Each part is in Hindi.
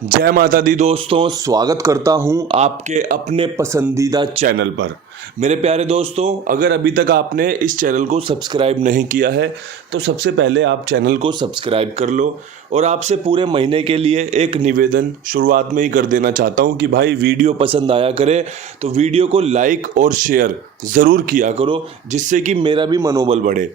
जय माता दी दोस्तों, स्वागत करता हूं आपके अपने पसंदीदा चैनल पर। मेरे प्यारे दोस्तों, अगर अभी तक आपने इस चैनल को सब्सक्राइब नहीं किया है तो सबसे पहले आप चैनल को सब्सक्राइब कर लो। और आपसे पूरे महीने के लिए एक निवेदन शुरुआत में ही कर देना चाहता हूं कि भाई वीडियो पसंद आया करे तो वीडियो को लाइक और शेयर ज़रूर किया करो, जिससे कि मेरा भी मनोबल बढ़े।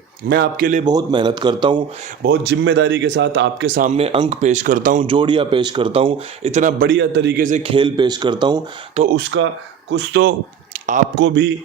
मैं आपके लिए बहुत मेहनत करता हूँ, बहुत जिम्मेदारी के साथ आपके सामने अंक पेश करता हूँ, जोड़ियाँ पेश करता हूँ, इतना बढ़िया तरीके से खेल पेश करता हूँ, तो उसका कुछ तो आपको भी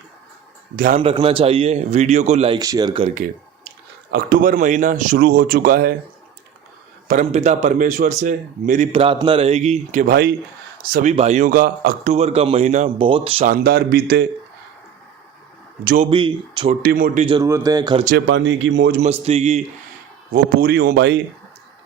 ध्यान रखना चाहिए वीडियो को लाइक शेयर करके। अक्टूबर महीना शुरू हो चुका है। परमपिता परमेश्वर से मेरी प्रार्थना रहेगी कि भाई सभी भाइयों का अक्टूबर का महीना बहुत शानदार बीते। जो भी छोटी मोटी ज़रूरतें, खर्चे पानी की, मौज मस्ती की, वो पूरी हों भाई।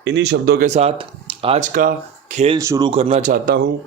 इन्हीं शब्दों के साथ आज का खेल शुरू करना चाहता हूँ।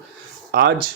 आज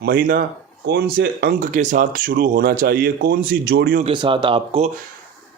महीना कौन से अंक के साथ शुरू होना चाहिए, कौन सी जोड़ियों के साथ आपको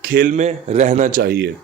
खेल में रहना चाहिए।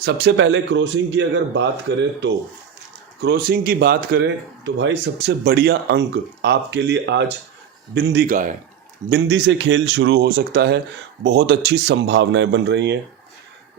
सबसे पहले क्रॉसिंग की अगर बात करें तो भाई सबसे बढ़िया अंक आपके लिए आज बिंदी का है। बिंदी से खेल शुरू हो सकता है, बहुत अच्छी संभावनाएं बन रही हैं।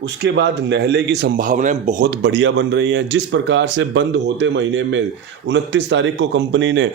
उसके बाद नहले की संभावनाएं बहुत बढ़िया बन रही हैं। जिस प्रकार से बंद होते महीने में 29 तारीख को कंपनी ने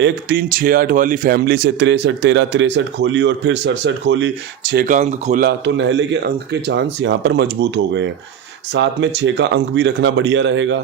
1-3-6-8 वाली फैमिली से 63-13-63 खोली और फिर 67 खोली, 6 का अंक खोला, तो नहले के अंक के चांस यहाँ पर मजबूत हो गए हैं। साथ में 6 का अंक भी रखना बढ़िया रहेगा।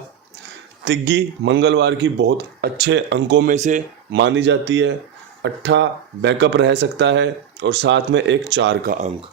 तिग्गी मंगलवार की बहुत अच्छे अंकों में से मानी जाती है। 8 बैकअप रह सकता है और साथ में एक 4 का अंक।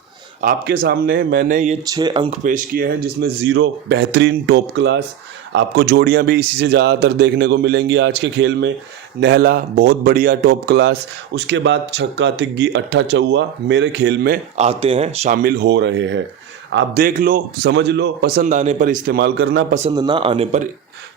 आपके सामने मैंने ये 6 अंक पेश किए हैं, जिसमें 0 बेहतरीन टॉप क्लास। आपको जोड़ियां भी इसी से ज़्यादातर देखने को मिलेंगी आज के खेल में। नहला बहुत बढ़िया टॉप क्लास। उसके बाद छक्का, तिग्गी, 8, चौवा मेरे खेल में आते हैं, शामिल हो रहे हैं। आप देख लो, समझ लो, पसंद आने पर इस्तेमाल करना, पसंद ना आने पर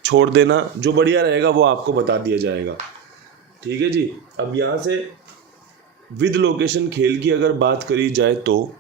छोड़ देना। जो बढ़िया रहेगा वो आपको बता दिया जाएगा। ठीक है जी। अब यहाँ से विद लोकेशन खेल की अगर बात करी जाए तो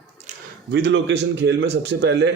विद लोकेशन खेल में सबसे पहले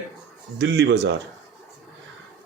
दिल्ली बाज़ार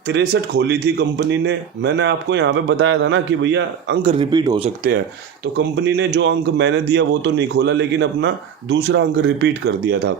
63 खोली थी कंपनी ने। मैंने आपको यहाँ पे बताया था ना कि भैया अंक रिपीट हो सकते हैं, तो कंपनी ने जो अंक मैंने दिया वो तो नहीं खोला, लेकिन अपना दूसरा अंक रिपीट कर दिया था।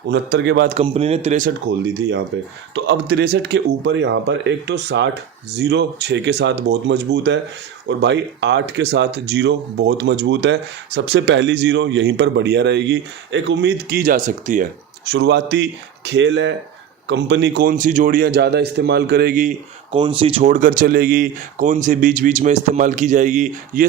69 के बाद कंपनी ने 63 खोल दी थी यहाँ पे। तो अब 63 के ऊपर यहाँ पर एक तो 60 0 6 के साथ बहुत मजबूत है, और भाई 8 के साथ 0 बहुत मजबूत है। सबसे पहली 0 यहीं पर बढ़िया रहेगी, एक उम्मीद की जा सकती है। शुरुआती खेल है, कंपनी कौन सी जोड़ियां ज़्यादा इस्तेमाल करेगी, कौन सी छोड़कर चलेगी, कौन सी बीच बीच में इस्तेमाल की जाएगी, ये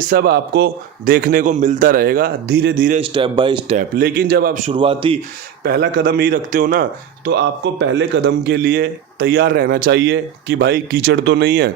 सब आपको देखने को मिलता रहेगा धीरे धीरे, स्टेप बाय स्टेप। लेकिन जब आप शुरुआती पहला कदम ही रखते हो ना, तो आपको पहले कदम के लिए तैयार रहना चाहिए कि भाई कीचड़ तो नहीं है,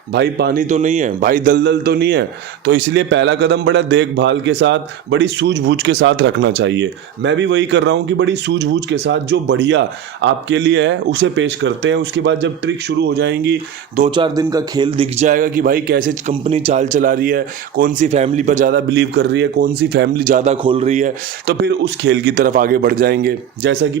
भाई पानी तो नहीं है, भाई दलदल तो नहीं है। तो इसलिए पहला कदम बड़ा देखभाल के साथ, बड़ी सूझबूझ के साथ रखना चाहिए। मैं भी वही कर रहा हूँ कि बड़ी सूझबूझ के साथ जो बढ़िया आपके लिए है उसे पेश करते हैं। उसके बाद जब ट्रिक शुरू हो जाएंगी, 2-4 दिन का खेल दिख जाएगा कि भाई कैसे कंपनी चाल चला रही है, कौन सी फैमिली पर ज़्यादा बिलीव कर रही है, कौन सी फैमिली ज़्यादा खोल रही है, तो फिर उस खेल की तरफ आगे बढ़ जाएंगे। जैसा कि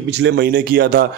पिछले महीने किया था,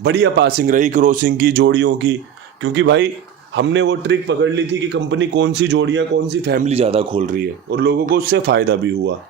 बढ़िया पासिंग रही क्रॉसिंग की, जोड़ियों की, क्योंकि भाई हमने वो ट्रिक पकड़ ली थी कि कंपनी कौन सी जोड़ियाँ, कौन सी फैमिली ज़्यादा खोल रही है, और लोगों को उससे फ़ायदा भी हुआ।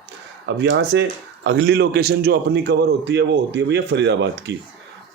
अब यहाँ से अगली लोकेशन जो अपनी कवर होती है वो होती है भैया फरीदाबाद की।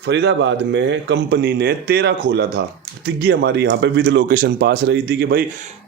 फरीदाबाद में कंपनी ने 13 खोला था। तिग्गी हमारी यहाँ पे विद लोकेशन पास रही थी कि भाई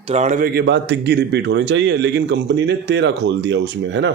93 के बाद तिग्गी रिपीट होनी चाहिए, लेकिन कंपनी ने 13 खोल दिया उसमें, है ना।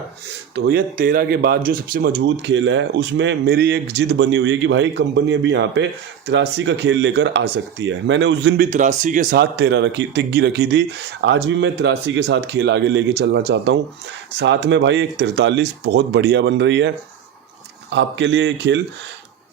तो भैया 13 के बाद जो सबसे मजबूत खेल है उसमें मेरी एक जिद बनी हुई है कि भाई कंपनी अभी यहाँ पे 83 का खेल लेकर आ सकती है। मैंने उस दिन भी 83 के साथ 13 तिग्गी रखी थी। आज भी मैं 83 के साथ खेल आगे लेके चलना चाहता हूँ। साथ में भाई एक 43 बहुत बढ़िया बन रही है। आपके लिए ये खेल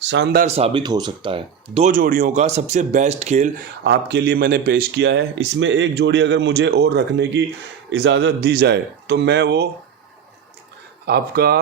शानदार साबित हो सकता है। 2 जोड़ियों का सबसे बेस्ट खेल आपके लिए मैंने पेश किया है। इसमें एक जोड़ी अगर मुझे और रखने की इजाज़त दी जाए तो मैं वो आपका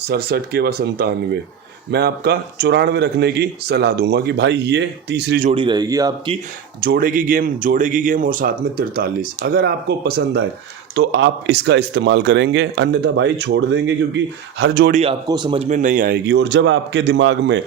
67 के व 97, मैं आपका 94 रखने की सलाह दूंगा कि भाई ये तीसरी जोड़ी रहेगी आपकी। जोड़े की गेम और साथ में 43 अगर आपको पसंद आए तो आप इसका इस्तेमाल करेंगे, अन्यथा भाई छोड़ देंगे, क्योंकि हर जोड़ी आपको समझ में नहीं आएगी। और जब आपके दिमाग में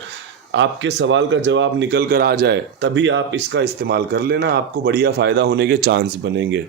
आपके सवाल का जवाब निकल कर आ जाए तभी आप इसका इस्तेमाल कर लेना, आपको बढ़िया फ़ायदा होने के चांस बनेंगे।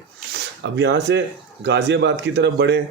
अब यहाँ से गाज़ियाबाद की तरफ बढ़ें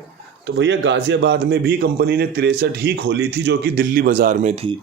तो भैया गाज़ियाबाद में भी कंपनी ने 63 ही खोली थी जो कि दिल्ली बाज़ार में थी।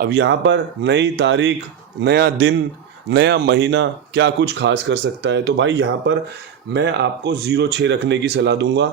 अब यहाँ पर नई तारीख, नया दिन, नया महीना क्या कुछ खास कर सकता है। तो भाई यहाँ पर मैं आपको 0.6 रखने की सलाह दूंगा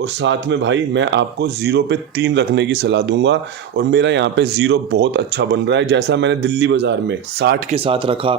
और साथ में भाई मैं आपको 0 पे 3 रखने की सलाह दूंगा। और मेरा यहाँ पे 0 बहुत अच्छा बन रहा है, जैसा मैंने दिल्ली बाज़ार में 60 के साथ रखा,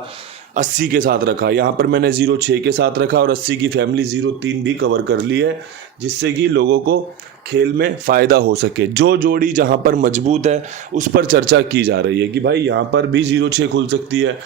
80 के साथ रखा, यहाँ पर मैंने 0.6 के साथ रखा और 80 की फैमिली 0.3 भी कवर कर ली है, जिससे कि लोगों को खेल में फ़ायदा हो सके। जो जोड़ी जहाँ पर मजबूत है उस पर चर्चा की जा रही है कि भाई यहाँ पर भी 0.6 खुल सकती है,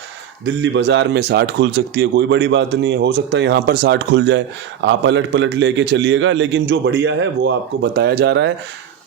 दिल्ली बाज़ार में 60 खुल सकती है, कोई बड़ी बात नहीं है, हो सकता है यहाँ पर 60 खुल जाए। आप पलट पलट लेके चलिएगा, लेकिन जो बढ़िया है वो आपको बताया जा रहा है।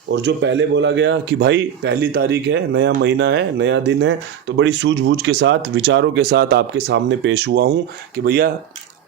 और जो पहले बोला गया कि भाई पहली तारीख है, नया महीना है, नया दिन है, तो बड़ी सूझबूझ के साथ, विचारों के साथ आपके सामने पेश हुआ हूँ कि भैया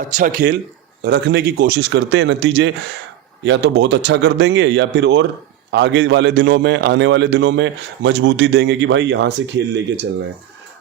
अच्छा खेल रखने की कोशिश करते हैं। नतीजे या तो बहुत अच्छा कर देंगे या फिर और आगे वाले दिनों में, आने वाले दिनों में मजबूती देंगे कि भाई यहाँ से खेल लेके चलना है।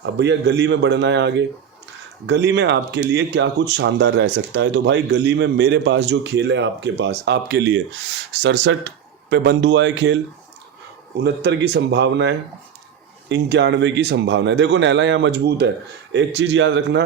अब भैया गली में बढ़ना है आगे। गली में आपके लिए क्या कुछ शानदार रह सकता है। तो भाई गली में मेरे पास जो खेल है आपके लिए 67 पे बंद हुआ है खेल, 69 की संभावना है, 91 की संभावना है। देखो नैला यहाँ मजबूत है। एक चीज़ याद रखना,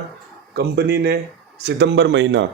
कंपनी ने सितंबर महीना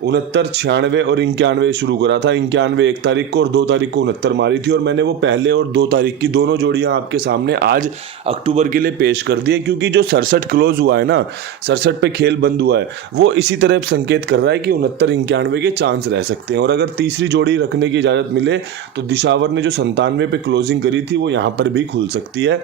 69, 96 और 91 शुरू करा था। 91 1 तारीख को और 2 तारीख को 69 मारी थी, और मैंने वो पहले और 2 तारीख की दोनों जोड़ियां आपके सामने आज अक्टूबर के लिए पेश कर दी है, क्योंकि जो 67 क्लोज हुआ है ना, 67 पे खेल बंद हुआ है, वो इसी तरह संकेत कर रहा है कि 69 91 के चांस रह सकते हैं। और अगर तीसरी जोड़ी रखने की इजाज़त मिले तो दिशावर ने जो 97 पे क्लोजिंग करी थी वो यहाँ पर भी खुल सकती है।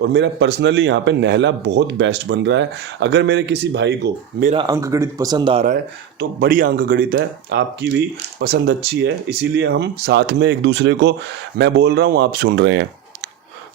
और मेरा पर्सनली यहाँ पे नहला बहुत बेस्ट बन रहा है। अगर मेरे किसी भाई को मेरा अंक गणित पसंद आ रहा है तो बड़ी अंक गणित है, आपकी भी पसंद अच्छी है, इसीलिए हम साथ में एक दूसरे को, मैं बोल रहा हूँ आप सुन रहे हैं,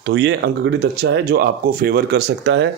तो ये अंक गणित अच्छा है जो आपको फेवर कर सकता है।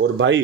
और भाई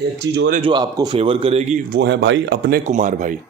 एक चीज़ और है जो आपको फेवर करेगी, वो है भाई अपने कुमार भाई।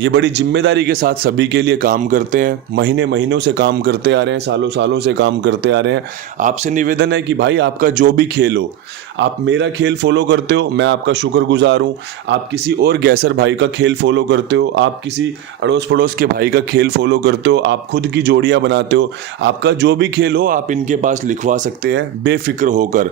ये बड़ी जिम्मेदारी के साथ सभी के लिए काम करते हैं, महीने महीनों से काम करते आ रहे हैं, सालों सालों से काम करते आ रहे हैं। आपसे निवेदन है कि भाई आपका जो भी खेल हो, आप मेरा खेल फॉलो करते हो, मैं आपका शुक्रगुजार हूँ। आप किसी और गैसर भाई का खेल फॉलो करते हो, आप किसी अड़ोस पड़ोस के भाई का खेल फॉलो करते हो, आप खुद की जोड़ियाँ बनाते हो, आपका जो भी खेल हो आप इनके पास लिखवा सकते हैं बेफिक्र होकर।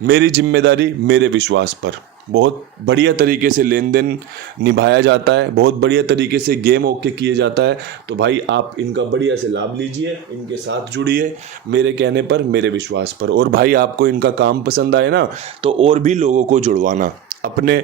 मेरी जिम्मेदारी मेरे विश्वास पर। बहुत बढ़िया तरीके से लेन देन निभाया जाता है, बहुत बढ़िया तरीके से गेम ओके किए जाता है। तो भाई आप इनका बढ़िया से लाभ लीजिए, इनके साथ जुड़िए मेरे कहने पर, मेरे विश्वास पर। और भाई आपको इनका काम पसंद आए ना तो और भी लोगों को जुड़वाना, अपने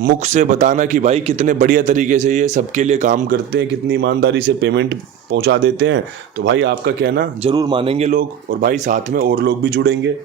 मुख से बताना कि भाई कितने बढ़िया तरीके से ये सबके लिए काम करते हैं, कितनी ईमानदारी से पेमेंट पहुंचा देते हैं। तो भाई आपका कहना ज़रूर मानेंगे लोग, और भाई साथ में और लोग भी जुड़ेंगे।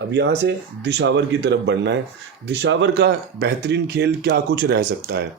अब यहाँ से दिशावर की तरफ बढ़ना है। दिशावर का बेहतरीन खेल क्या कुछ रह सकता है।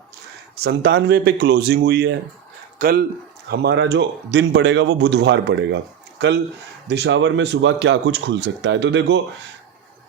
97 पे क्लोजिंग हुई है। कल हमारा जो दिन पड़ेगा वो बुधवार पड़ेगा। कल दिशावर में सुबह क्या कुछ खुल सकता है। तो देखो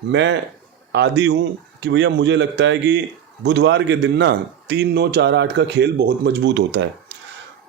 मैं आदी हूँ कि भैया मुझे लगता है कि बुधवार के दिन ना 3 9 4 8 का खेल बहुत मजबूत होता है।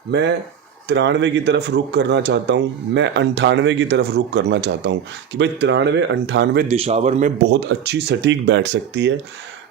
मैं 93 की तरफ रुख करना चाहता हूँ, मैं 98 की तरफ रुख करना चाहता हूँ कि भाई 93 98 दिशावर में बहुत अच्छी सटीक बैठ सकती है।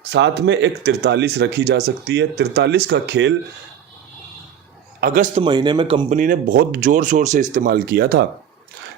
साथ में एक 43 रखी जा सकती है। 43 का खेल अगस्त महीने में कंपनी ने बहुत ज़ोर शोर से इस्तेमाल किया था,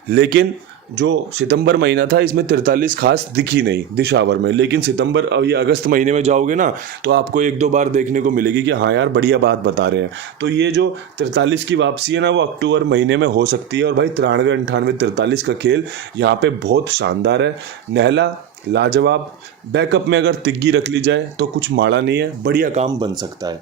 लेकिन जो सितंबर महीना था इसमें 43 खास दिखी नहीं दिशावर में। लेकिन सितंबर और ये अगस्त महीने में जाओगे ना तो आपको 1-2 बार देखने को मिलेगी कि हाँ यार बढ़िया बात बता रहे हैं। तो ये जो 43 की वापसी है ना वो अक्टूबर महीने में हो सकती है। और भाई 93 98 43 का खेल यहाँ पे बहुत शानदार है। नहला लाजवाब। बैकअप में अगर तिग्गी रख ली जाए तो कुछ माड़ा नहीं है, बढ़िया काम बन सकता है।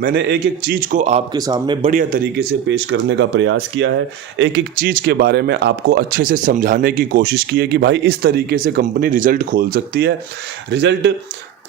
मैंने एक एक चीज़ को आपके सामने बढ़िया तरीके से पेश करने का प्रयास किया है, एक एक चीज़ के बारे में आपको अच्छे से समझाने की कोशिश की है कि भाई इस तरीके से कंपनी रिजल्ट खोल सकती है। रिजल्ट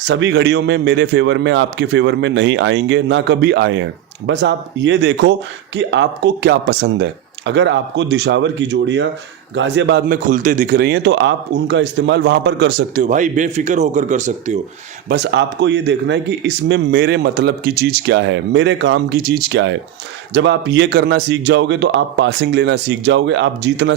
सभी घड़ियों में मेरे फेवर में, आपके फेवर में नहीं आएंगे, ना कभी आए हैं। बस आप ये देखो कि आपको क्या पसंद है। अगर आपको दिशावर की जोड़ियाँ गाज़ियाबाद में खुलते दिख रही हैं, तो आप उनका इस्तेमाल वहाँ पर कर सकते हो भाई, बेफिक्र होकर कर सकते हो। बस आपको ये देखना है कि इसमें मेरे मतलब की चीज़ क्या है, मेरे काम की चीज़ क्या है। जब आप ये करना सीख जाओगे तो आप पासिंग लेना सीख जाओगे, आप जीतना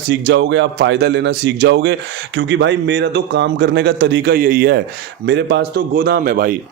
सीख जाओगे, आप फ़ायदा लेना सीख जाओगे। क्योंकि भाई मेरा तो काम करने का तरीका यही है, मेरे पास तो गोदाम है भाई।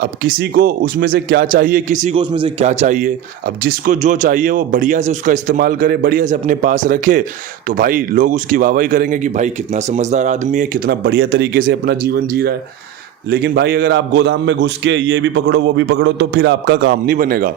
अब किसी को उसमें से क्या चाहिए, किसी को उसमें से क्या चाहिए, अब जिसको जो चाहिए वो बढ़िया से उसका इस्तेमाल करे, बढ़िया से अपने पास रखे, तो भाई लोग उसकी वाहवाही करेंगे कि भाई कितना समझदार आदमी है, कितना बढ़िया तरीके से अपना जीवन जी रहा है। लेकिन भाई अगर आप गोदाम में घुस के ये भी पकड़ो वो भी पकड़ो, तो फिर आपका काम नहीं बनेगा।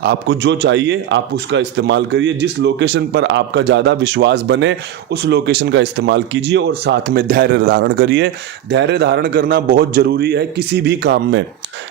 आपको जो चाहिए आप उसका इस्तेमाल करिए, जिस लोकेशन पर आपका ज़्यादा विश्वास बने उस लोकेशन का इस्तेमाल कीजिए, और साथ में धैर्य धारण करिए। धैर्य धारण करना बहुत ज़रूरी है किसी भी काम में।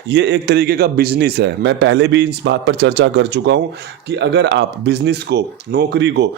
ये एक तरीके का बिजनेस है, मैं पहले भी इस बात पर चर्चा कर चुका हूँ कि अगर आप बिजनेस को, नौकरी को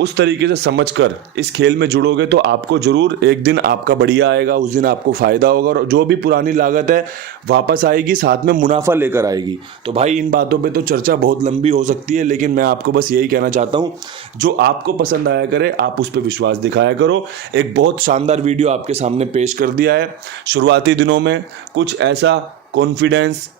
उस तरीके से समझकर इस खेल में जुड़ोगे तो आपको ज़रूर एक दिन आपका बढ़िया आएगा, उस दिन आपको फ़ायदा होगा, और जो भी पुरानी लागत है वापस आएगी, साथ में मुनाफा लेकर आएगी। तो भाई इन बातों पे तो चर्चा बहुत लंबी हो सकती है, लेकिन मैं आपको बस यही कहना चाहता हूँ, जो आपको पसंद आया करे आप उस पर विश्वास दिखाया करो। एक बहुत शानदार वीडियो आपके सामने पेश कर दिया है। शुरुआती दिनों में कुछ ऐसा कॉन्फिडेंस,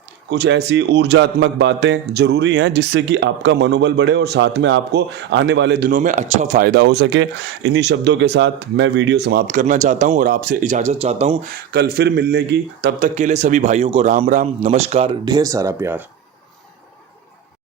कुछ ऐसी ऊर्जात्मक बातें ज़रूरी हैं जिससे कि आपका मनोबल बढ़े और साथ में आपको आने वाले दिनों में अच्छा फ़ायदा हो सके। इन्हीं शब्दों के साथ मैं वीडियो समाप्त करना चाहता हूं और आपसे इजाज़त चाहता हूं कल फिर मिलने की। तब तक के लिए सभी भाइयों को राम राम, नमस्कार, ढेर सारा प्यार।